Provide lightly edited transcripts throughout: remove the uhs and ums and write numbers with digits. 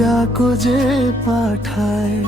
ডাকো যে পাঠায়,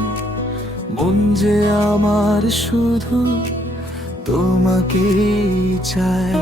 মন যে আমার শুধু তোমাকেই চায়।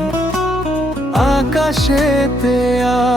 আকাশেতে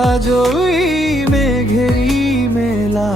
আজ ওই মেঘেরই মেলা,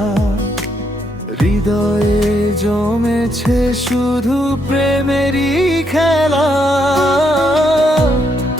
হৃদয়ে জমেছে শুধু প্রেমেরই খেলা।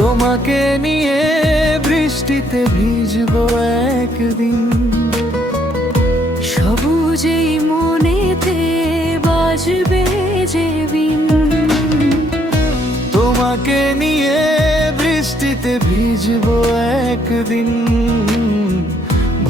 তোমাকে নিয়ে বৃষ্টিতে ভিজবো একদিন, সবুজেই মনেতে বাজবে যে বিন। তোমাকে নিয়ে বৃষ্টিতে ভিজবো একদিন,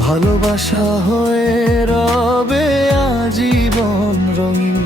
ভালোবাসা হয়ে রবে আজীবন রঙিন।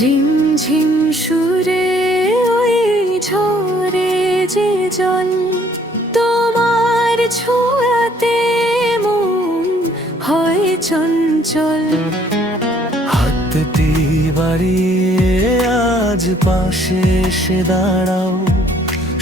রিমঝিম সুরে ওই ঝরে যে জল, তোমার ছোঁয়াতে মন হয় চঞ্চল। হাতটি বাড়িয়ে আজ পাশে এসে দাঁড়াও,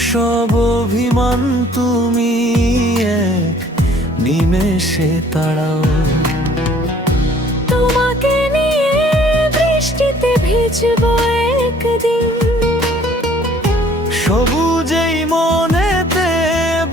সব অভিমান তুমি এক নিমেষে তাড়াও। তোমাকে নিয়ে বৃষ্টিতে ভিজবো একদিন, সবুজেই মনেতে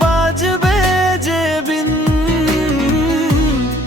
বাজবে যে বিন।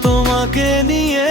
তোমাকে নিয়ে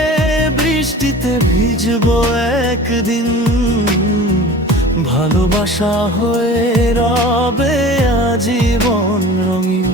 বৃষ্টিতে ভিজবো একদিন, ভালোবাসা হয়ে রবে আজীবন রঙিন।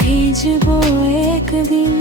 ভিজবো একদিন।